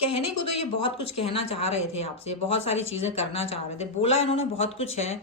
कहने को तो ये बहुत कुछ कहना चाह रहे थे आपसे, बहुत सारी चीजें करना चाह रहे थे, बोला इन्होंने बहुत कुछ है,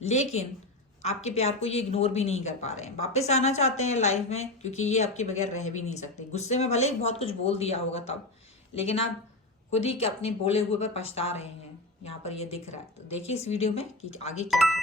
लेकिन आपके प्यार को ये इग्नोर भी नहीं कर पा रहे हैं। वापस आना चाहते हैं लाइफ में, क्योंकि ये आपके बगैर रह भी नहीं सकते। गुस्से में भले ही बहुत कुछ बोल दिया होगा तब, लेकिन आप खुद ही के अपने बोले हुए पर पछता रहे हैं, यहाँ पर ये दिख रहा है। तो देखिए इस वीडियो में कि आगे क्या है।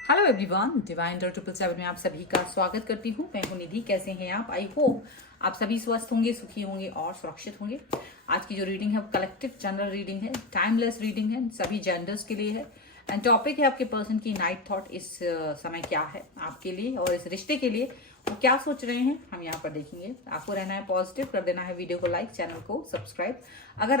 हेलो एवरीवन, डिवाइन 777 में आप सभी का स्वागत करती हूँ। मैं हूँ निधि। कैसे हैं आप? आई होप आप सभी स्वस्थ होंगे, सुखी होंगे और सुरक्षित होंगे। आज की जो रीडिंग है वो कलेक्टिव जनरल रीडिंग है, टाइमलेस रीडिंग है, सभी जेंडर्स के लिए है। एंड टॉपिक है आपके पर्सन की नाइट थॉट इस समय क्या है आपके लिए और इस रिश्ते के लिए वो क्या सोच रहे हैं, हम यहाँ पर देखेंगे। आपको रहना है पॉजिटिव, कर देना है वीडियो को लाइक, चैनल को सब्सक्राइब अगर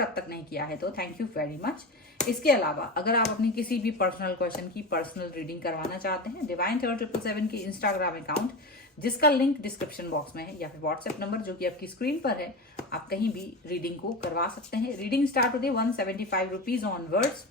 अब तक नहीं किया है तो थैंक यू वेरी मच। इसके अलावा अगर आप अपनी किसी भी पर्सनल क्वेश्चन की पर्सनल रीडिंग करवाना चाहते हैं, डिवाइन 777 की इंस्टाग्राम अकाउंट जिसका लिंक डिस्क्रिप्शन बॉक्स में है या फिर व्हाट्सएप नंबर जो कि आपकी स्क्रीन पर है, आप कहीं भी रीडिंग को करवा सकते हैं। रीडिंग स्टार्ट होती है 175 रुपीज ऑनवर्ड्स।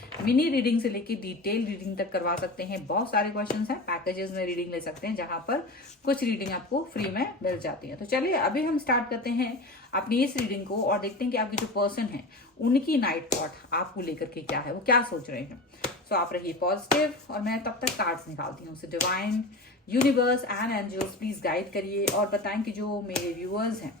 मिनी रीडिंग से लेके डिटेल रीडिंग तक करवा सकते हैं। बहुत सारे क्वेश्चंस हैं, पैकेजेस में रीडिंग ले सकते हैं जहां पर कुछ रीडिंग आपको फ्री में मिल जाती है। तो चलिए अभी हम स्टार्ट करते हैं अपनी इस रीडिंग को और देखते हैं कि आपके जो पर्सन है उनकी नाइट थॉट आपको लेकर के क्या है, वो क्या सोच रहे हैं। सो आप रहिए पॉजिटिव और मैं तब तक कार्ड्स निकालती हूँ। So divine, universe and angels please guide करिए और बताएं कि जो मेरे व्यूअर्स हैं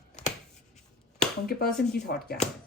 उनके पर्सन की थॉट क्या है।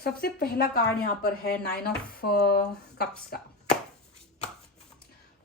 सबसे पहला कार्ड यहाँ पर है 9 ऑफ कप्स का,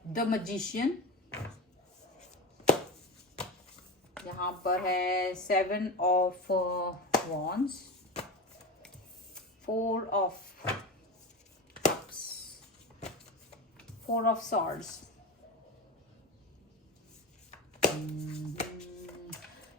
द मैजिशियन। यहाँ पर है 7 of wands, 4 of cups, 4 of swords,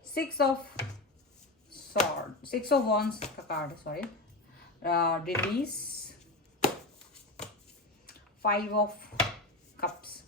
6 of sword, 6 of wands का कार्ड है, sorry, release, 5 of cups,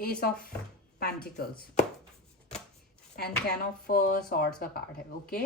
S of pentacles and 10 of swords का कार्ड है। ओके,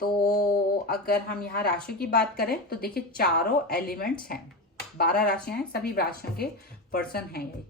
तो अगर हम यहाँ राशियों की बात करें तो देखिए चारों एलिमेंट्स हैं, 12 राशियां हैं, सभी राशियों के पर्सन हैं ये।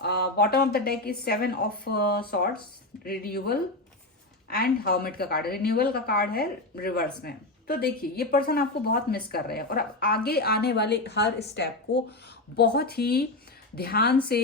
Bottom of the deck is 7 of swords, renewal and hermit का कार्ड। रिन्यूअल का कार्ड है रिवर्स में। तो देखिए ये पर्सन आपको बहुत मिस कर रहे हैं और आगे आने वाले हर स्टेप को बहुत ही ध्यान से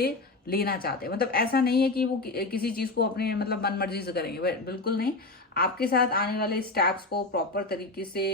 लेना चाहते हैं। मतलब ऐसा नहीं है कि वो किसी चीज को अपने मतलब मन मर्जी से करेंगे, बिल्कुल नहीं। आपके साथ आने वाले स्टेप्स को प्रॉपर तरीके से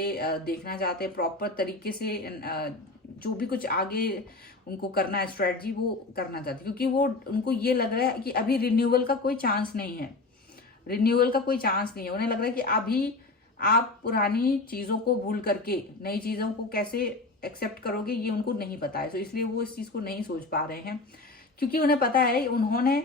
देखना चाहते हैं, प्रॉपर तरीके से जो भी कुछ आगे उनको करना है स्ट्रेटजी वो करना चाहते हैं, क्योंकि वो उनको ये लग रहा है कि अभी रिन्यूअल का कोई चांस नहीं है। रिन्यूअल का कोई चांस नहीं है। उन्हें लग रहा है कि अभी आप पुरानी चीजों को भूल करके नई चीजों को कैसे एक्सेप्ट करोगे ये उनको नहीं पता है। तो इसलिए वो इस चीज को नहीं सोच पा रहे हैं, क्योंकि उन्हें पता है उन्होंने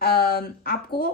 आपको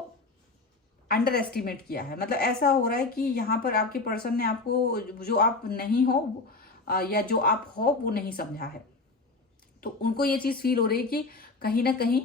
अंडर एस्टिमेट किया है। मतलब ऐसा हो रहा है कि यहाँ पर आपके पर्सन ने आपको जो आप नहीं हो या जो आप हो वो नहीं समझा है। तो उनको ये चीज फील हो रही है कि कहीं ना कहीं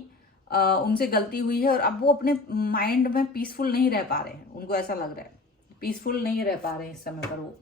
उनसे गलती हुई है और अब वो अपने माइंड में पीसफुल नहीं रह पा रहे हैं। उनको ऐसा लग रहा है पीसफुल नहीं रह पा रहे हैं इस समय पर। वो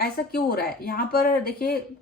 ऐसा क्यों हो रहा है? यहाँ पर देखिए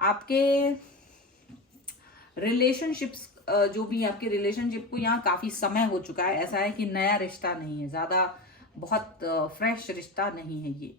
आपके रिलेशनशिप्स, जो भी आपके रिलेशनशिप को यहाँ काफी समय हो चुका है। ऐसा है कि नया रिश्ता नहीं है, ज्यादा बहुत फ्रेश रिश्ता नहीं है ये।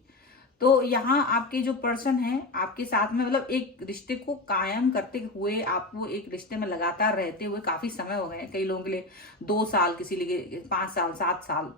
तो यहाँ आपके जो पर्सन है आपके साथ में मतलब एक रिश्ते को कायम करते हुए, आपको एक रिश्ते में लगातार रहते हुए काफी समय हो गए। कई लोगों के लिए 2 साल, किसी लिए 5 साल, 7 साल,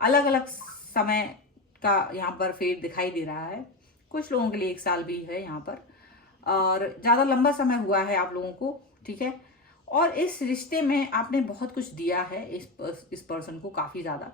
अलग अलग समय का यहाँ पर फेड दिखाई दे रहा है। कुछ लोगों के लिए 1 साल भी है यहाँ पर, और ज्यादा लंबा समय हुआ है आप लोगों को, ठीक है। और इस रिश्ते में आपने बहुत कुछ दिया है इस पर्सन को, काफी ज्यादा।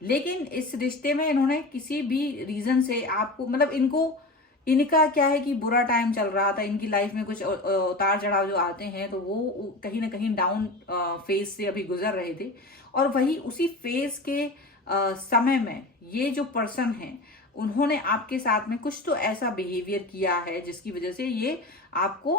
लेकिन इस रिश्ते में इन्होंने किसी भी रीजन से आपको मतलब इनका क्या है कि बुरा टाइम चल रहा था, इनकी लाइफ में कुछ उतार चढ़ाव जो आते हैं तो वो कहीं ना कहीं डाउन फेज से अभी गुजर रहे थे। और वही उसी फेज के समय में ये जो पर्सन है उन्होंने आपके साथ में कुछ तो ऐसा बिहेवियर किया है जिसकी वजह से ये आपको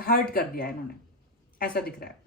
हर्ट कर दिया इन्होंने, ऐसा दिख रहा है।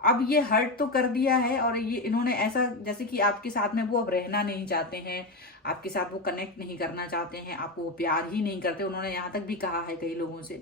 अब ये हर्ट तो कर दिया है और ये इन्होंने ऐसा जैसे कि आपके साथ में वो अब रहना नहीं चाहते हैं, आपके साथ वो कनेक्ट नहीं करना चाहते हैं, आपको वो प्यार ही नहीं करते। उन्होंने यहाँ तक भी कहा है कई लोगों से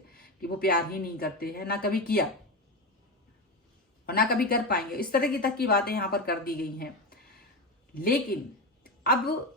कि वो प्यार ही नहीं करते हैं, ना कभी किया और ना कभी कर पाएंगे। इस तरह की तक की बातें यहाँ पर कर दी गई हैं। लेकिन अब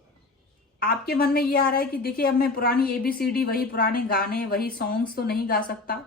आपके मन में ये आ रहा है कि देखिए अब मैं पुरानी ABCD, वही पुराने गाने, वही सॉन्ग्स तो नहीं गा सकता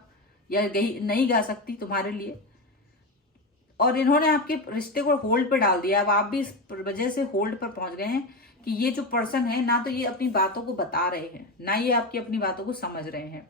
या नहीं गा सकती तुम्हारे लिए। और इन्होंने आपके रिश्ते को होल्ड पे डाल दिया। अब आप भी इस वजह से होल्ड पर पहुंच गए हैं कि ये जो पर्सन है ना तो ये अपनी बातों को बता रहे हैं, ना ये आपकी अपनी बातों को समझ रहे हैं।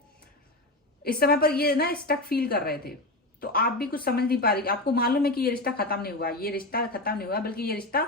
इस समय पर ये ना स्टक फील कर रहे थे, तो आप भी कुछ समझ नहीं पा रही। आपको मालूम है कि ये रिश्ता खत्म नहीं हुआ, ये रिश्ता खत्म नहीं हुआ, बल्कि ये रिश्ता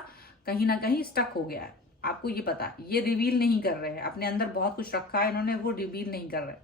कहीं ना कहीं स्टक हो गया है। आपको ये पता, ये रिवील नहीं कर रहे हैं, अपने अंदर बहुत कुछ रखा है इन्होंने, वो रिवील नहीं कर रहे।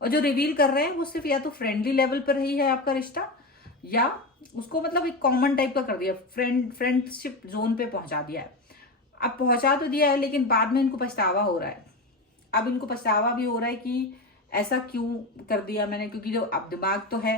और जो रिवील कर रहे हैं वो सिर्फ या तो फ्रेंडली लेवल पर ही है आपका रिश्ता, या उसको मतलब एक कॉमन टाइप का कर दिया, फ्रेंडशिप जोन पे पहुंचा दिया है। अब पहुंचा तो दिया है, लेकिन बाद में इनको पछतावा हो रहा है। अब इनको पछतावा भी हो रहा है कि ऐसा क्यों कर दिया मैंने, क्योंकि जो अब दिमाग तो है,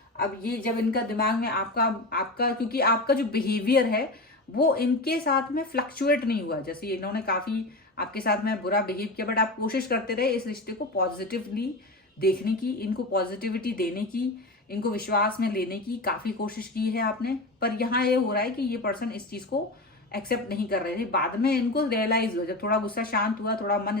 अब ये जब इनका दिमाग में आपका आपका क्योंकि आपका जो बिहेवियर है वो इनके साथ में फ्लक्चुएट नहीं हुआ। जैसे इन्होंने काफी आपके साथ में बुरा बिहेव किया, बट आप कोशिश करते रहे इस रिश्ते को पॉजिटिवली देखने की, इनको पॉजिटिविटी देने की, इनको विश्वास में लेने की काफी कोशिश की है आपने। पर यहाँ ये हो रहा है कि ये पर्सन इस चीज को एक्सेप्ट नहीं कर रहे थे। बाद में इनको रियलाइज हुआ, जब थोड़ा गुस्सा शांत हुआ, थोड़ा मन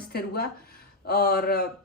स्थिर हुआ, और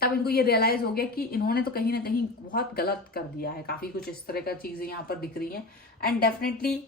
तब इनको ये रियलाइज हो गया कि इन्होंने तो कहीं ना कहीं बहुत गलत कर दिया है। काफी कुछ इस तरह का चीजें यहाँ पर दिख रही हैं। एंड डेफिनेटली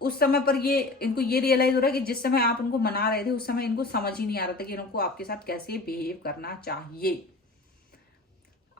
उस समय पर ये इनको ये रियलाइज हो रहा है कि जिस समय आप उनको मना रहे थे उस समय इनको समझ ही नहीं आ रहा था कि इनको आपके साथ कैसे बिहेव करना चाहिए।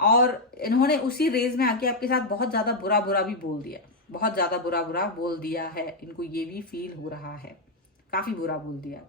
और इन्होंने उसी रेज में आके आपके साथ बहुत ज्यादा बुरा बुरा भी बोल दिया, बहुत ज्यादा बुरा बुरा बोल दिया है। इनको ये भी फील हो रहा है, काफी बुरा बोल दिया।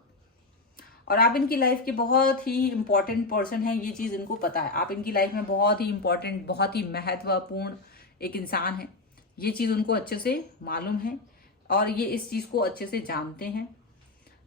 और आप इनकी लाइफ के बहुत ही इंपॉर्टेंट पर्सन हैं, ये चीज इनको पता है। आप इनकी लाइफ में बहुत ही इंपॉर्टेंट, बहुत ही महत्वपूर्ण एक इंसान है, ये चीज उनको अच्छे से मालूम है और ये इस चीज को अच्छे से जानते हैं।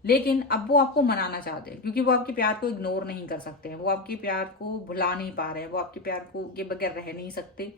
लेकिन अब वो आपको मनाना चाहते हैं, क्योंकि वो आपके प्यार को इग्नोर नहीं कर सकते हैं, वो आपके प्यार को भुला नहीं पा रहे हैं, वो आपके प्यार को के बगैर रह नहीं सकते।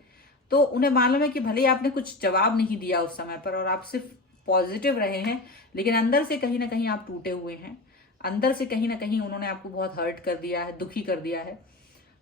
तो उन्हें मालूम है कि भले ही आपने कुछ जवाब नहीं दिया उस समय पर और आप सिर्फ पॉजिटिव रहे हैं, लेकिन अंदर से कहीं ना कहीं आप टूटे हुए हैं। अंदर से कहीं ना कहीं उन्होंने आपको बहुत हर्ट कर दिया है, दुखी कर दिया है।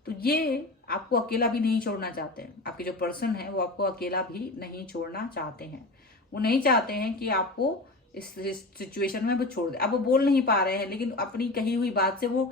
तो ये आपको अकेला भी नहीं छोड़ना चाहते हैं। आपके जो पर्सन है वो आपको अकेला भी नहीं छोड़ना चाहते हैं। वो नहीं चाहते हैं कि आपको इस सिचुएशन में वो छोड़ दे। अब वो बोल नहीं पा रहे हैं, लेकिन अपनी कही हुई बात से वो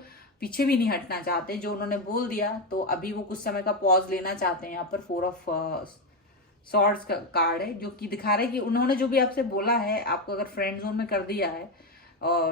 पीछे भी नहीं हटना चाहते। जो उन्होंने बोल दिया, तो अभी वो कुछ समय का पॉज लेना चाहते हैं। यहाँ पर 4 ऑफ सॉर्ड्स का कार्ड है, जो कि दिखा रहा है कि उन्होंने जो भी आपसे बोला है, आपको अगर फ्रेंड जोन में कर दिया है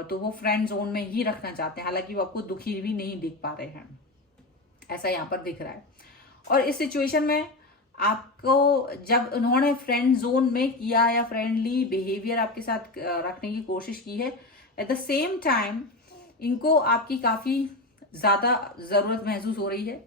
तो वो फ्रेंड जोन में ही रखना चाहते हैं। हालांकि वो आपको दुखी भी नहीं देख पा रहे हैं, ऐसा यहाँ पर दिख रहा है। और इस सिचुएशन में आपको जब उन्होंने फ्रेंड जोन में किया या फ्रेंडली बिहेवियर आपके साथ रखने की कोशिश की है, एट द सेम टाइम इनको आपकी काफी ज्यादा जरूरत महसूस हो रही है।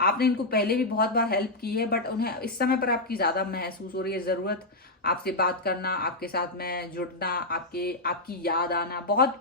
आपने इनको पहले भी बहुत बार हेल्प की है, बट उन्हें इस समय पर आपकी ज्यादा महसूस हो रही है जरूरत। आपसे बात करना, आपके साथ में जुड़ना, आपकी याद आना बहुत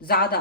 ज्यादा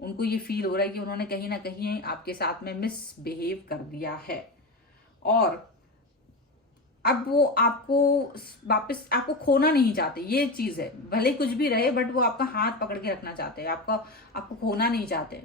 उनको ये फील हो रहा है कि उन्होंने कहीं ना कहीं आपके साथ में मिसबिहेव कर दिया है। और अब वो आपको वापस आपको खोना नहीं चाहते, ये चीज है। भले कुछ भी रहे, बट वो आपका हाथ पकड़ के रखना चाहते हैं, आपको खोना नहीं चाहते।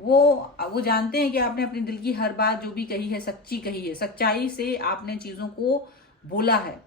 वो जानते हैं कि आपने अपने दिल की हर बात जो भी कही है सच्ची कही है, सच्चाई से आपने चीजों को बोला है।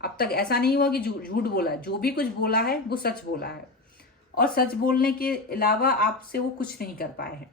अब तक ऐसा नहीं हुआ कि झूठ बोला है, जो भी कुछ बोला है वो सच बोला है। और सच बोलने के अलावा आपसे वो कुछ नहीं कर पाए हैं।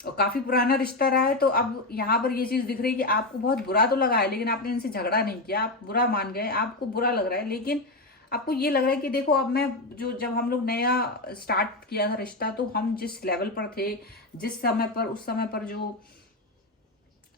और काफी पुराना रिश्ता रहा है। तो अब यहाँ पर ये चीज दिख रही है कि आपको बहुत बुरा तो लगा है, लेकिन आपने इनसे झगड़ा नहीं किया, आप बुरा मान गए, आपको बुरा लग रहा है। लेकिन आपको ये लग रहा है कि देखो, अब मैं जब हम लोग नया स्टार्ट किया था रिश्ता, तो हम जिस लेवल पर थे, जिस समय पर, उस समय पर जो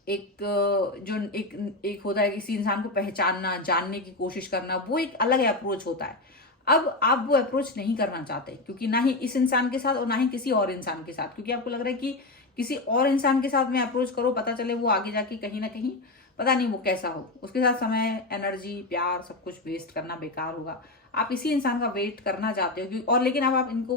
एक होता है किसी इंसान को पहचानना, जानने की कोशिश करना, वो एक अलग अप्रोच होता है। अब आप वो अप्रोच नहीं करना चाहते, क्योंकि ना ही इस इंसान के साथ और ना ही किसी और इंसान के साथ, क्योंकि आपको लग रहा है कि किसी और इंसान के साथ में अप्रोच करो, पता चले वो आगे जाके कहीं ना कहीं पता नहीं वो कैसा हो, उसके साथ समय, एनर्जी, प्यार सब कुछ वेस्ट करना बेकार होगा। आप इसी इंसान का वेट करना चाहते हो, और लेकिन अब आप इनको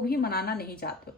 भी मनाना नहीं चाहते हो।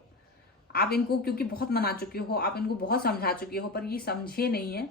आप इनको क्योंकि बहुत मना चुके हो, आप इनको बहुत समझा चुके हो, पर ये समझे नहीं है।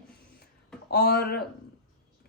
और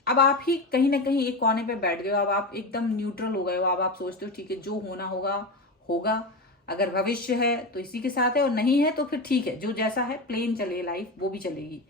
अब आप ही कहीं ना कहीं एक कोने पे बैठ गए हो। अब आप एकदम न्यूट्रल हो गए हो। अब आप सोचते हो ठीक है, जो होना होगा होगा, अगर भविष्य है तो इसी के साथ है, और नहीं है तो फिर ठीक है, जो जैसा है प्लेन चले लाइफ, वो भी चलेगी।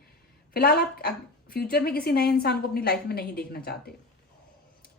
फिलहाल आप फ्यूचर में किसी नए इंसान को अपनी लाइफ में नहीं देखना चाहते।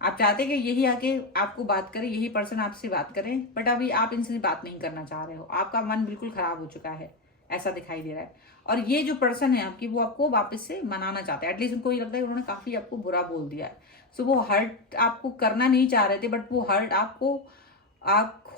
आप चाहते कि यही आके आपको बात करे, यही पर्सन आपसे बात करे, बट अभी आप इनसे बात नहीं करना चाह रहे हो, आपका मन बिल्कुल खराब हो चुका है, ऐसा दिखाई दे रहा है। और ये जो पर्सन है आपकी, वो आपको वापस से मनाना चाहते हैं। एटलीस्ट उनको ये लगता है कि उन्होंने काफी आपको बुरा बोल दिया है, सो वो हर्ट आपको करना नहीं चाह रहे थे, बट वो हर्ट आप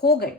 हो गए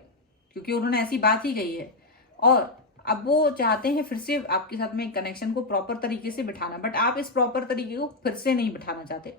क्योंकि उन्होंने ऐसी बात ही कही है। और अब वो चाहते हैं फिर से आपके साथ में कनेक्शन को प्रॉपर तरीके से बिठाना, बट आप इस प्रॉपर तरीके को फिर से नहीं बिठाना चाहते।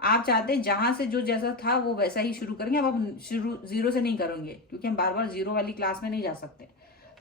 आप चाहते हैं जहां से जो जैसा था वो वैसा ही शुरू करेंगे। अब हम शुरू जीरो से नहीं करेंगे क्योंकि हम बार बार जीरो वाली क्लास में नहीं जा सकते।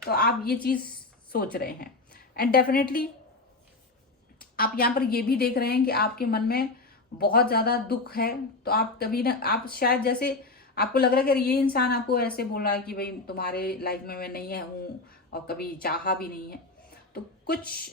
तो आप ये चीज सोच रहे हैं, एंड डेफिनेटली आप यहाँ पर ये भी देख रहे हैं कि आपके मन में बहुत ज्यादा दुख है। तो आप कभी ना, आप शायद जैसे आपको लग रहा है कि ये इंसान आपको ऐसे बोल रहा है कि भाई तुम्हारे लाइफ में मैं नहीं है हूँ और कभी चाहा भी नहीं है, तो कुछ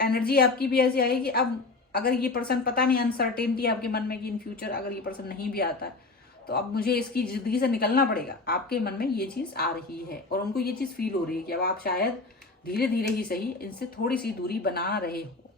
एनर्जी आपकी भी ऐसी आएगी। अब अगर ये पर्सन, पता नहीं, अनसर्टेनिटी आपके मन में कि इन फ्यूचर अगर ये पर्सन नहीं भी आता है तो अब मुझे इसकी जिंदगी से निकलना पड़ेगा, आपके मन में ये चीज आ रही है। और उनको ये चीज फील हो रही है कि अब आप शायद धीरे धीरे ही सही इनसे थोड़ी सी दूरी बना रहे हो।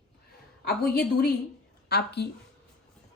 अब वो ये दूरी आपकी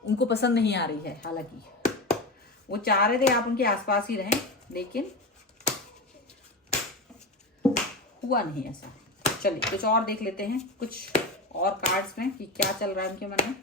उनको पसंद नहीं आ रही है, हालांकि वो चाह रहे थे आप उनके आसपास ही रहें, लेकिन हुआ नहीं ऐसा। चलिए कुछ और देख लेते हैं, कुछ और कार्ड्स में कि क्या चल रहा है उनके मन में।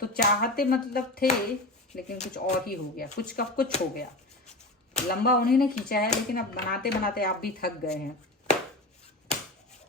तो चाहते मतलब थे, लेकिन कुछ और ही हो गया, कुछ का कुछ हो गया। लंबा उन्हीं ने खींचा है, लेकिन अब बनाते बनाते आप भी थक गए हैं।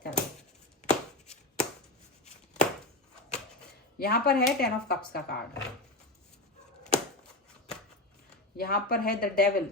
चलो, यहां पर है 10 ऑफ कप्स का कार्ड, यहां पर है the devil.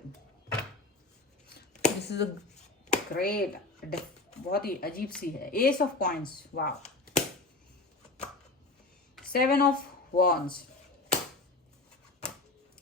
This is a great, बहुत ही अजीब सी है। एस ऑफ कॉइंस, वाह। 7 of wands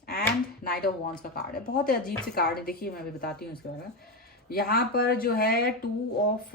and night of wands का कार्ड है। बहुत ही अजीब सी कार्ड है, देखिए मैं भी बताती हूँ इसके बारे में। यहाँ पर जो है 2 ऑफ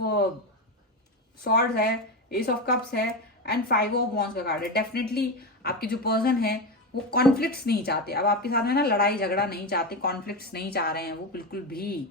सॉर्ड्स है, एस ऑफ कप्स है एंड 5 ऑफ वॉन्ड्स का कार्ड है। डेफिनेटली आपके जो पर्सन है वो कॉन्फ्लिक्ट्स नहीं चाहते, अब आपके साथ में ना लड़ाई झगड़ा नहीं चाहते, कॉन्फ्लिक्ट्स नहीं चाह रहे हैं वो बिल्कुल भी।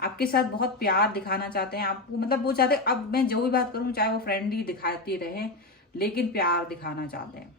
आपके साथ बहुत प्यार दिखाना चाहते हैं आपको, मतलब वो चाहते हैं, अब मैं जो भी बात करूं चाहे वो फ्रेंडली दिखाते रहे, लेकिन प्यार दिखाना चाहते हैं,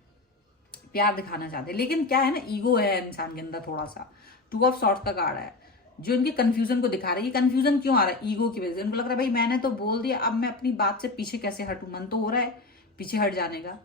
प्यार दिखाना चाहते हैं। लेकिन क्या है ना, ईगो है इंसान के अंदर थोड़ा सा। 2 ऑफ सॉर्ड्स का कार्ड है जो इनके कंफ्यूजन को दिखा रहा है। ये कंफ्यूजन क्यों आ रहा है? ईगो की वजह से। उनको लग रहा है भाई मैंने तो बोल दिया, अब मैं अपनी बात से पीछे कैसे हटूं? मन तो हो रहा है पीछे हट जाने का,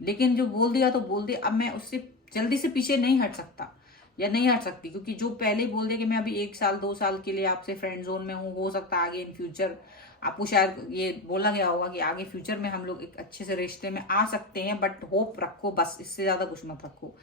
लेकिन जो बोल दिया तो बोल दिया, अब मैं उससे जल्दी से पीछे नहीं हट सकता या नहीं हट सकती, क्योंकि जो पहले बोल दिया कि मैं अभी 1 साल 2 साल के लिए आपसे फ्रेंड जोन में हूँ, हो सकता है आगे इन फ्यूचर आपको शायद ये बोला गया होगा कि आगे फ्यूचर में हम लोग एक अच्छे से रिश्ते में आ सकते हैं, बट होप रखो बस, इससे ज्यादा कुछ मत रखो।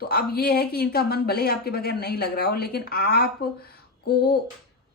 तो अब ये है कि इनका मन भले ही आपके बगैर नहीं लग रहा हो, लेकिन आपको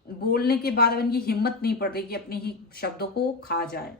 बोलने के बाद अब इनकी हिम्मत नहीं पड़ रही कि अपनी ही शब्दों को खा जाए।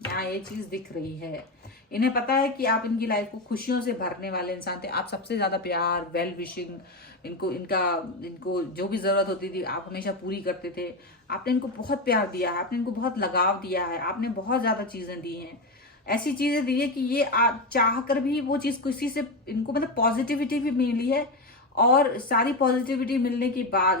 यहाँ ये चीज दिख रही है। इन्हें पता है कि आप इनकी लाइफ को खुशियों से भरने वाले इंसान थे। आप सबसे ज्यादा प्यार, वेल विशिंग, इनको जो भी जरूरत होती थी आप हमेशा पूरी करते थे। आपने इनको बहुत प्यार दिया है, आपने इनको बहुत लगाव दिया है, आपने बहुत ज्यादा चीजें दी हैं, ऐसी चीजें दी है कि ये चाह कर भी वो चीज किसी से इनको मतलब पॉजिटिविटी भी मिली है। और सारी पॉजिटिविटी मिलने के बाद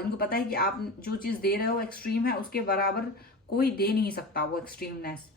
इनको पता है कि आप जो चीज दे रहे हो एक्सट्रीम है, उसके बराबर कोई दे नहीं सकता वो एक्सट्रीमनेस।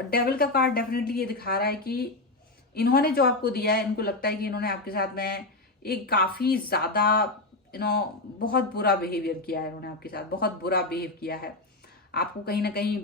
डेविल का कार्ड डेफिनेटली ये दिखा रहा है कि इन्होंने जो आपको दिया है, इनको लगता है कि इन्होंने आपके साथ में एक काफी ज्यादा बहुत बुरा बिहेवियर किया है। इन्होंने आपके साथ बहुत बुरा बिहेव किया है, आपको कहीं ना कहीं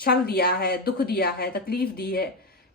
छल दिया है, दुख दिया है, तकलीफ दी है।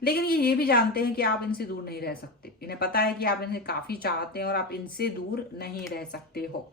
लेकिन ये भी जानते हैं कि आप इनसे दूर नहीं रह सकते। इन्हें पता है कि आप इन्हें काफी चाहते हैं और आप इनसे दूर नहीं रह सकते हो।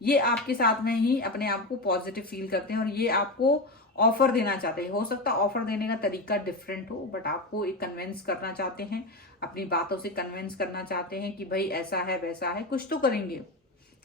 ये आपके साथ में ही अपने आप को पॉजिटिव फील करते हैं और ये आपको ऑफर देना चाहते हैं। हो सकता है ऑफर देने का तरीका डिफरेंट हो, बट आपको एक कन्विंस करना चाहते हैं, अपनी बातों से कन्विंस करना चाहते हैं कि भाई ऐसा है वैसा है, कुछ तो करेंगे,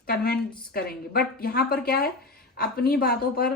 कन्विंस करेंगे। बट यहाँ पर क्या है, अपनी बातों पर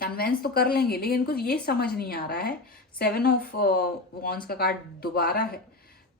कन्विंस तो कर लेंगे, लेकिन इनको ये समझ नहीं आ रहा है। 7 ऑफ वॉन्ड्स का कार्ड दोबारा है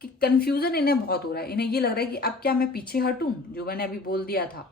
कि कंफ्यूजन इन्हें बहुत हो रहा है। इन्हें ये लग रहा है कि अब क्या मैं पीछे हटूं, जो मैंने अभी बोल दिया था,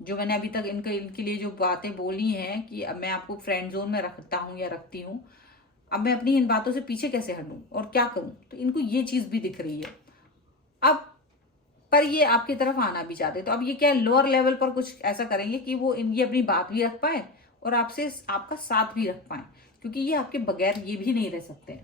जो मैंने अभी तक इनके लिए जो बातें बोली हैं कि अब मैं आपको फ्रेंड जोन में रखता हूं या रखती हूं, अब मैं अपनी इन बातों से पीछे कैसे हटूं और क्या करूं। तो इनको ये चीज भी दिख रही है अब, पर ये आपकी तरफ आना भी चाहते। तो अब ये क्या लोअर लेवल पर कुछ ऐसा करेंगे कि वो ये अपनी बात भी रख पाए और आपसे आपका साथ भी रख पाए, क्योंकि ये आपके बगैर ये भी नहीं रह सकते।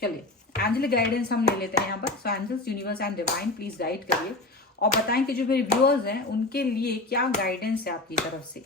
चलिए एंजलिक गाइडेंस हम ले लेते हैं यहाँ पर। So angels, universe and divine please guide करिए और बताएं कि जो मेरे व्यूअर्स हैं उनके लिए क्या गाइडेंस है आपकी तरफ से,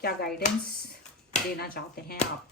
क्या गाइडेंस देना चाहते हैं आप।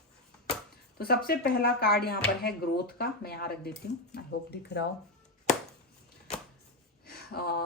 तो सबसे पहला कार्ड यहाँ पर है ग्रोथ का, मैं यहाँ रख देती हूँ, आई होप दिख रहा हो।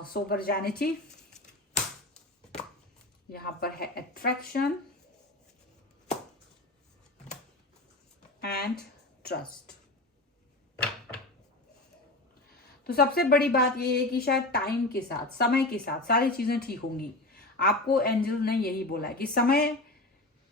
सोबरजैनिटी, यहाँ पर है अट्रैक्शन एंड ट्रस्ट। तो सबसे बड़ी बात ये है कि शायद टाइम के साथ, समय के साथ सारी चीजें ठीक होंगी। आपको एंजल ने यही बोला है कि समय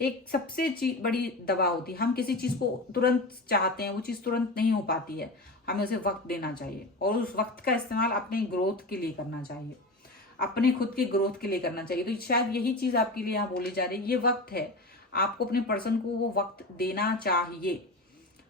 एक सबसे बड़ी दवा होती है। हम किसी चीज को तुरंत चाहते हैं, वो चीज तुरंत नहीं हो पाती है, हमें उसे वक्त देना चाहिए और उस वक्त का इस्तेमाल अपने ग्रोथ के लिए करना चाहिए, अपने खुद की ग्रोथ के लिए करना चाहिए। तो शायद यही चीज आपके लिए यहाँ बोली जा रही है। ये वक्त है, आपको अपने पर्सन को वो वक्त देना चाहिए,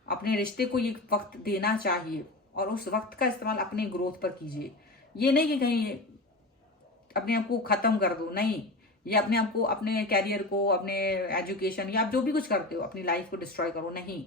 अपने रिश्ते को ये वक्त देना चाहिए और उस वक्त का इस्तेमाल अपने ग्रोथ पर कीजिए। ये नहीं कि कहीं अपने आप को खत्म कर दो, नहीं, ये अपने आप को, अपने कैरियर को, अपने एजुकेशन या आप जो भी कुछ करते हो अपनी लाइफ को डिस्ट्रॉय करो, नहीं।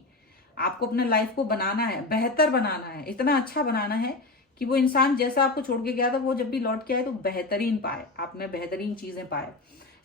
आपको अपने लाइफ को बनाना है, बेहतर बनाना है, इतना अच्छा बनाना है कि वो इंसान जैसा आपको छोड़ के गया था वो जब भी लौट के आए तो बेहतरीन पाए, आप में बेहतरीन चीजें पाए,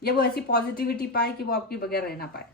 या वो ऐसी पॉजिटिविटी पाए कि वो आपके बगैर रह ना पाए।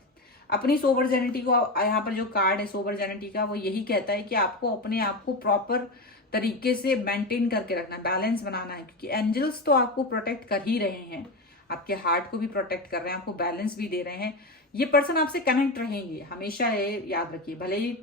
अपनी सोबरजैनिटी को, यहाँ पर जो कार्ड है सोबरजैनिटी का, वो यही कहता है कि आपको अपने आप को प्रॉपर तरीके से मेंटेन करके रखना, बैलेंस बनाना है, क्योंकि एंजल्स तो आपको प्रोटेक्ट कर ही रहे हैं, आपके हार्ट को भी प्रोटेक्ट कर रहे हैं, आपको बैलेंस भी दे रहे हैं। ये पर्सन आपसे कनेक्ट रहेंगे हमेशा, ये याद रखिए। भले ही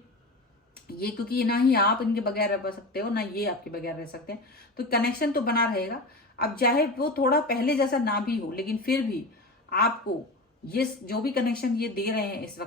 ये, क्योंकि ना ही आप इनके बगैर रह सकते हो ना ये आपके बगैर रह सकते हैं, तो कनेक्शन तो बना रहेगा। अब चाहे वो थोड़ा पहले जैसा ना भी हो, लेकिन फिर भी आपको ये जो भी कनेक्शन ये दे रहे हैं इस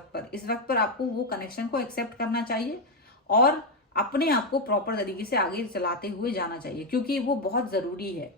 वक्त पर आपको वो कनेक्शन को एक्सेप्ट करना चाहिए और अपने आप को प्रॉपर तरीके से आगे चलाते हुए जाना चाहिए, क्योंकि वो बहुत जरूरी है,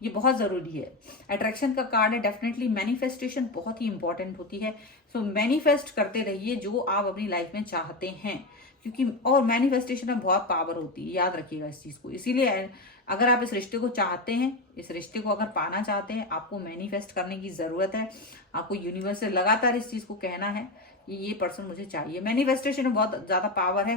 ये बहुत जरूरी है। अट्रैक्शन का कार्ड है, डेफिनेटली मैनिफेस्टेशन बहुत ही इंपॉर्टेंट होती है। सो मैनिफेस्ट करते रहिए जो आप अपनी लाइफ में चाहते हैं, क्योंकि और मैनिफेस्टेशन में बहुत पावर होती है, याद रखिएगा इस चीज को। इसीलिए अगर आप इस रिश्ते को चाहते हैं, इस रिश्ते को अगर पाना चाहते हैं, आपको मैनिफेस्ट करने की जरूरत है। आपको यूनिवर्स से लगातार इस चीज को कहना है कि ये पर्सन मुझे चाहिए। मैनिफेस्टेशन में बहुत ज्यादा पावर है,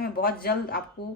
मैं बहुत जल्द आपको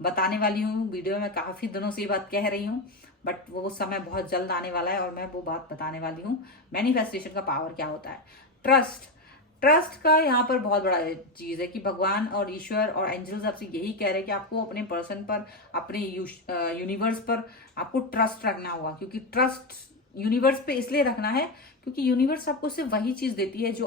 बताने वाली हूँ। वीडियो में काफी दिनों से ये बात कह रही हूँ, बट वो समय बहुत जल्द आने वाला है और मैं वो बात बताने वाली हूँ मैनिफेस्टेशन का पावर क्या होता है। ट्रस्ट का यहाँ पर बहुत बड़ा चीज है कि भगवान और ईश्वर और एंजल्स आपसे यही कह रहे हैं कि आपको अपने पर्सन पर, अपने यूनिवर्स पर आपको ट्रस्ट रखना होगा, क्योंकि ट्रस्ट यूनिवर्स पे इसलिए रखना है क्योंकि यूनिवर्स आपको सिर्फ वही चीज देती है जो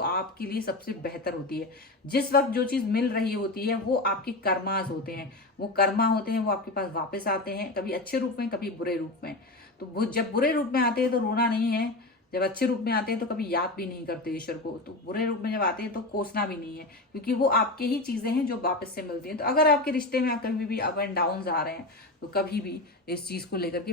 आपके लिए सबसे बेहतर होती है। जिस वक्त जो चीज मिल रही होती है वो आपके कर्मास होते हैं, वो कर्मा होते हैं, वो आपके पास वापस आते हैं, कभी अच्छे रूप में कभी बुरे रूप में। तो वो जब बुरे रूप में आते हैं तो रोना नहीं है, जब अच्छे रूप में आते हैं तो कभी याद भी नहीं करते ईश्वर को, तो बुरे रूप में जब आते हैं तो कोसना भी नहीं है, क्योंकि वो आपके ही चीजें हैं जो वापस से मिलती हैं। तो अगर आपके रिश्ते में कभी भी अप एंड डाउन आ रहे हैं तो कभी भी इस चीज को लेकर के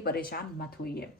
परेशान मत होइए।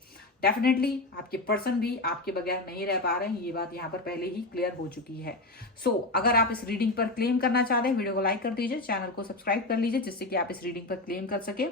डेफिनेटली आपके पर्सन भी आपके बगैर नहीं रह पा रहे हैं, ये बात यहाँ पर पहले ही क्लियर हो चुकी है। सो अगर आप इस रीडिंग पर क्लेम करना चाहते हैं, वीडियो को लाइक कर दीजिए, चैनल को सब्सक्राइब कर लीजिए, जिससे कि आप इस रीडिंग पर क्लेम कर सके।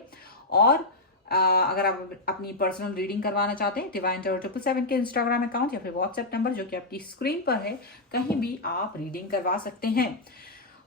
और अगर आप अपनी पर्सनल रीडिंग करवाना चाहते हैं, डिवाइन टैरो 777 के इंस्टाग्राम अकाउंट या फिर व्हाट्सएप नंबर जो कि आपकी स्क्रीन पर है, कहीं भी आप रीडिंग करवा सकते हैं।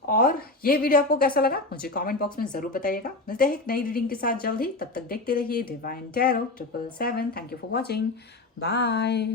और ये वीडियो आपको कैसा लगा मुझे कमेंट बॉक्स में जरूर बताइएगा। मिलते हैं एक नई रीडिंग के साथ जल्द ही, तब तक देखते रहिए divine tarot 777। Thank you for watching, bye.